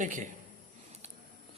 देखिए,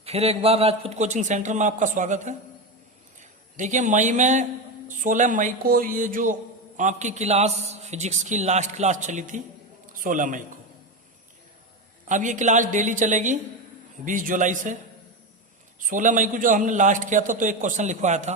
फिर एक बार राजपूत कोचिंग सेंटर में आपका स्वागत है। देखिए, मई में 16 मई को ये जो आपकी क्लास फिजिक्स की लास्ट क्लास चली थी 16 मई को, अब ये क्लास डेली चलेगी 20 जुलाई से। 16 मई को जो हमने लास्ट किया था तो एक क्वेश्चन लिखवाया था,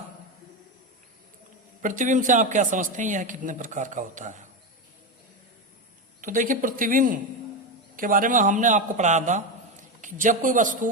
प्रतिबिंब से आप क्या समझते हैं, यह कितने प्रकार का होता है। तो देखिए, प्रतिबिंब के बारे में हमने आपको पढ़ाया था कि जब कोई वस्तु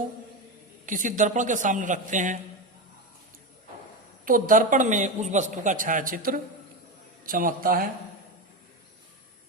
किसी दर्पण के सामने रखते हैं तो दर्पण में उस वस्तु का छायाचित्र चमकता है,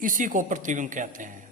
इसी को प्रतिबिंब कहते हैं।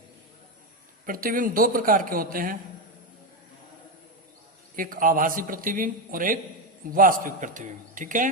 प्रतिबिंब दो प्रकार के होते हैं, एक आभासी प्रतिबिंब और एक वास्तविक प्रतिबिंब। ठीक है,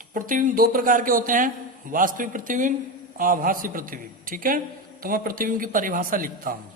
तो प्रतिबिंब दो प्रकार के होते हैं, वास्तविक प्रतिबिंब, आभासी प्रतिबिंब। ठीक है, तो मैं प्रतिबिंब की परिभाषा लिखता हूं।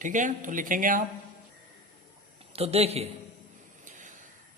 ठीक है, तो लिखेंगे आप। तो देखिए,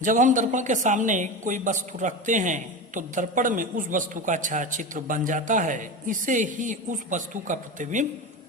जब हम दर्पण के सामने कोई वस्तु रखते हैं तो दर्पण में उस वस्तु का छायाचित्र बन जाता है, इसे ही उस वस्तु का प्रतिबिंब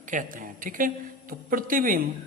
कहते हैं। ठीक है, तो प्रतिबिंब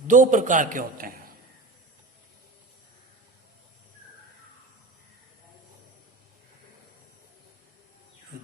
दो प्रकार के होते हैं।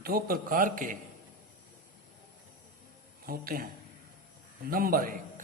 दो प्रकार के होते हैं। नंबर एक,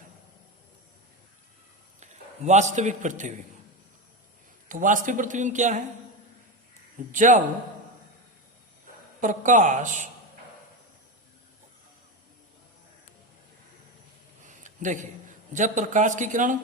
वास्तविक प्रतिबिंब। तो वास्तविक प्रतिबिंब क्या है? जब प्रकाश, देखिए, जब प्रकाश की किरण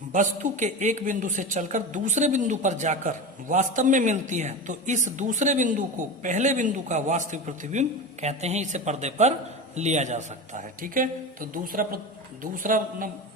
वस्तु के एक बिंदु से चलकर दूसरे बिंदु पर जाकर वास्तव में मिलती है तो इस दूसरे बिंदु को पहले बिंदु का वास्तविक प्रतिबिंब कहते हैं। इसे पर्दे पर लिया जा सकता है। ठीक है, तो दूसरा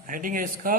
हेडिंग है इसका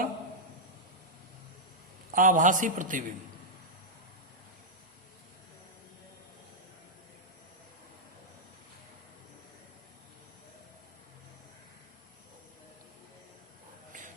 आभासी प्रतिबिंब।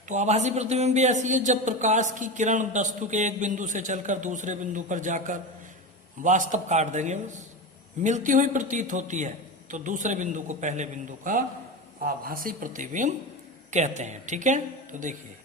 तो आभासी प्रतिबिंब भी ऐसी है जब प्रकाश की किरण वस्तु के एक बिंदु से चलकर दूसरे बिंदु पर जाकर वास्तव काट देंगे, बस मिलती हुई प्रतीत होती है, तो दूसरे बिंदु को पहले बिंदु का आभासी प्रतिबिंब कहते हैं। ठीक है, तो देखिए,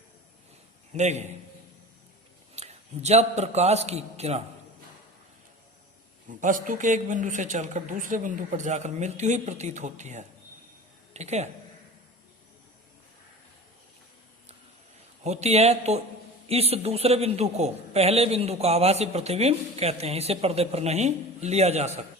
जब प्रकाश की किरण वस्तु के एक बिंदु से चलकर दूसरे बिंदु पर जाकर मिलती हुई प्रतीत होती है, ठीक है, तो इस दूसरे बिंदु को पहले बिंदु का आभासी प्रतिबिंब कहते हैं। इसे पर्दे पर नहीं लिया जा सकता।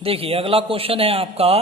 देखिए, अगला क्वेश्चन है आपका,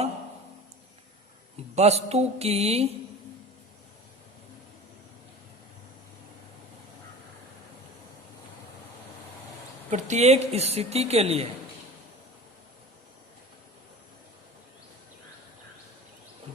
वस्तु की प्रत्येक स्थिति के लिए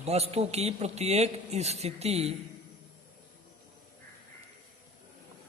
वस्तु की प्रत्येक स्थिति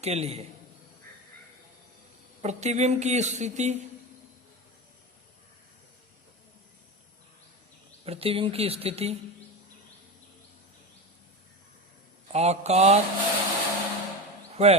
के लिए प्रतिबिंब की स्थिति, आकार व,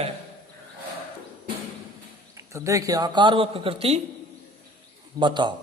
तो देखिए, आकार व प्रकृति बताओ।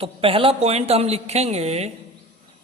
तो पहला पॉइंट हम लिखेंगे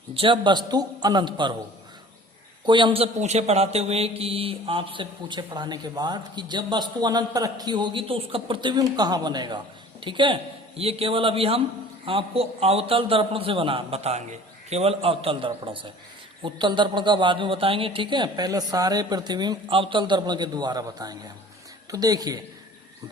जब वस्तु अनंत पर हो। कोई हमसे पूछे पढ़ाते हुए कि आपसे पूछे पढ़ाने के बाद कि जब वस्तु अनंत पर रखी होगी तो उसका प्रतिबिंब कहाँ बनेगा। ठीक है, ये केवल अभी हम आपको अवतल दर्पण से बताएंगे, केवल अवतल दर्पण से। उत्तल दर्पण का बाद में बताएंगे। ठीक है, पहले सारे प्रतिबिंब अवतल दर्पण के द्वारा बताएंगे हम। तो देखिए,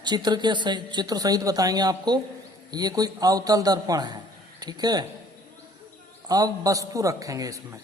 चित्र सहित बताएंगे आपको। ये कोई अवतल दर्पण है। ठीक है, अब वस्तु रखेंगे इसमें।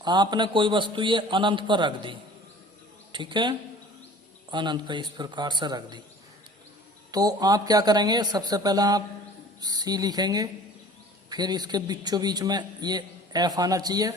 आपने कोई वस्तु ये अनंत पर रख दी, ठीक है, अनंत पर इस प्रकार से रख दी, तो आप क्या करेंगे, सबसे पहले आप सी लिखेंगे, फिर इसके बीचों बीच में ये एफ आना चाहिए।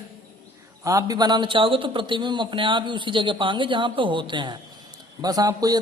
आप भी बनाना चाहोगे तो प्रतिबिंब अपने आप ही उसी जगह पाएंगे जहां पे होते हैं। बस आपको ये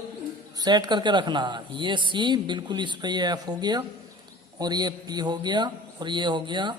सेट करके रखना, ये सी बिल्कुल इस पे, ये एफ हो गया और ये पी हो गया और ये हो गया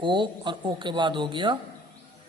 ओ, और ओ के बाद हो गया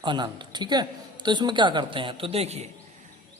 अनंत। ठीक है, तो इसमें क्या करते हैं, तो देखिए,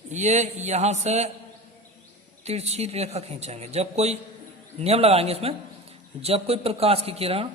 ये यहां से तिरछी रेखा खींचेंगे। जब कोई नियम लगाएंगे इसमें, जब कोई प्रकाश की किरण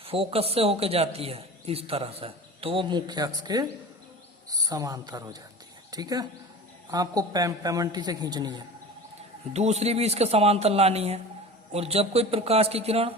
फोकस से होकर जाती है इस तरह से, तो वो मुख्य अक्ष के समांतर हो जाती है। ठीक है, आपको पेमंटी से खींचनी है। दूसरी भी इसके समांतर लानी है। और जब कोई प्रकाश की किरण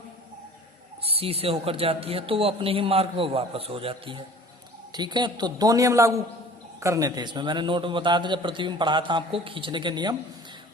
सी से होकर जाती है तो वो अपने ही मार्ग पर वापस हो जाती है। ठीक है, तो दो नियम लागू करने थे इसमें। मैंने नोट में बताया था जब प्रतिबिंब पढ़ाया था आपको खींचने के नियम,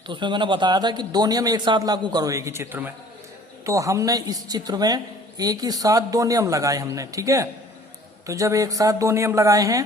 तो उसमें मैंने बताया था कि दो नियम एक साथ लागू करो एक ही चित्र में। तो हमने इस चित्र में एक ही साथ दो नियम लगाए हमने। ठीक है, तो जब एक साथ दो नियम लगाए हैं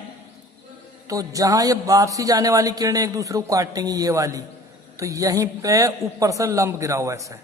तो जहां ये वापसी जाने वाली किरणें एक दूसरे को काटेंगी, ये वाली, तो यहीं पे ऊपर से लंब गिरा हुआ ऐसे,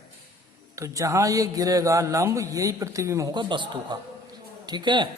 तो जहां ये गिरेगा लंब, यही प्रतिबिंब होगा वस्तु का। ठीक है,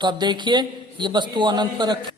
तो अब देखिए ये वस्तु अनंत पर रखी,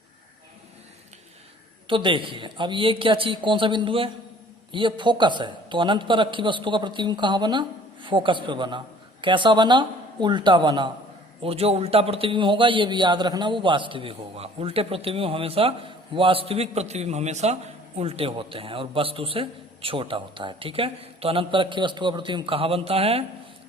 तो देखिए अब ये क्या चीज, कौन सा बिंदु है, ये फोकस है। तो अनंत पर रखी वस्तु का प्रतिबिंब कहाँ बना, फोकस पे बना। कैसा बना, उल्टा बना। और जो उल्टा प्रतिबिंब होगा ये भी याद रखना वो वास्तविक होगा। उल्टे प्रतिबिंब हमेशा, वास्तविक प्रतिबिंब हमेशा उल्टे होते हैं और वस्तु से छोटा होता है। ठीक है, तो अनंत पर रखी वस्तु का प्रतिबिंब कहाँ बनता है,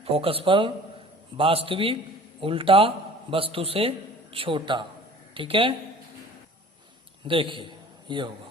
फोकस पर, वास्तविक, उल्टा, वस्तु से छोटा। ठीक है, देखिए ये होगा।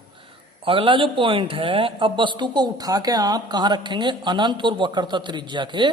अगला जो पॉइंट है, अब वस्तु को उठा के आप कहाँ रखेंगे, अनंत और वक्रता त्रिज्या के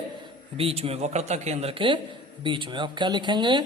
बीच में, वक्रता केंद्र के बीच में। अब क्या लिखेंगे,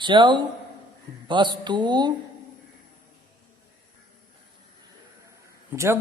जब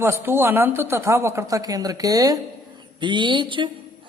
वस्तु अनंत तथा वक्रता केंद्र के बीच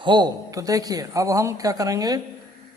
हो। तो देखिए अब हम क्या करेंगे,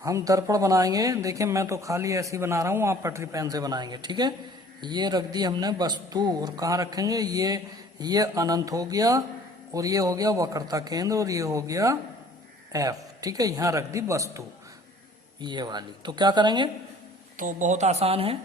हम दर्पण बनाएंगे। देखिए मैं तो खाली ऐसे ही बना रहा हूं, आप पटरी पेन से बनाएंगे। ठीक है, ये रख दी हमने वस्तु, और कहाँ रखेंगे, ये अनंत हो गया, और ये हो गया वक्रता केंद्र, और ये हो गया एफ। ठीक है, यहां रख दी वस्तु ये वाली। तो क्या करेंगे, तो बहुत आसान है।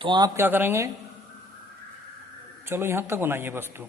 तो आप क्या करेंगे, चलो यहां तक बनाइए वस्तु।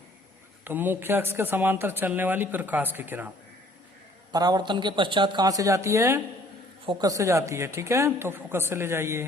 तो मुख्य अक्ष के समांतर चलने वाली प्रकाश की किरण परावर्तन के पश्चात कहां से जाती है, फोकस से जाती है। ठीक है, तो फोकस से ले जाइए।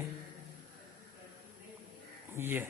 ये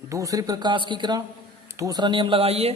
दूसरी प्रकाश की किरण, दूसरा नियम लगाइए।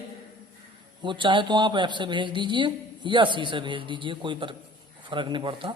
वो चाहे तो आप एफ से भेज दीजिए या सी से भेज दीजिए, कोई फर्क नहीं पड़ता।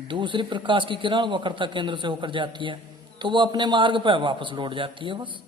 दूसरी प्रकाश की किरण वक्रता केंद्र से होकर जाती है तो वो अपने मार्ग पर वापस लौट जाती है बस।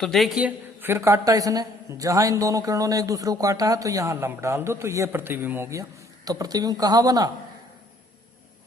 तो देखिए फिर काटा इसने, जहां इन दोनों किरणों ने एक दूसरे को काटा है तो यहां लंब डाल दो, तो ये प्रतिबिंब हो गया। तो प्रतिबिंब कहाँ बना,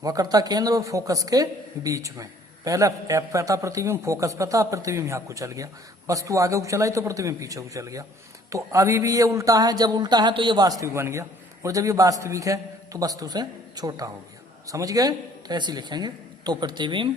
वक्रता केंद्र और फोकस के बीच में। पहला एफ पे था प्रतिबिंब, फोकस पे था, प्रतिबिंब यहाँ को चल गया। वस्तु आगे को चलाई तो प्रतिबिंब पीछे को चल गया। तो अभी भी ये उल्टा है, जब उल्टा है तो ये वास्तविक बन गया, और जब ये वास्तविक है तो वस्तु से छोटा हो गया। समझ गए, तो ऐसे लिखेंगे। तो प्रतिबिंब,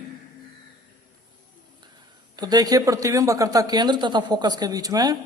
तो देखिए प्रतिबिंब वक्रता केंद्र तथा फोकस के बीच में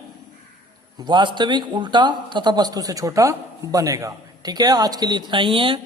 वास्तविक, उल्टा तथा वस्तु से छोटा बनेगा। ठीक है, आज के लिए इतना ही है,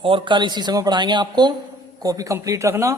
और कल इसी समय पढ़ाएंगे आपको। कॉपी कंप्लीट रखना।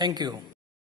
Thank you.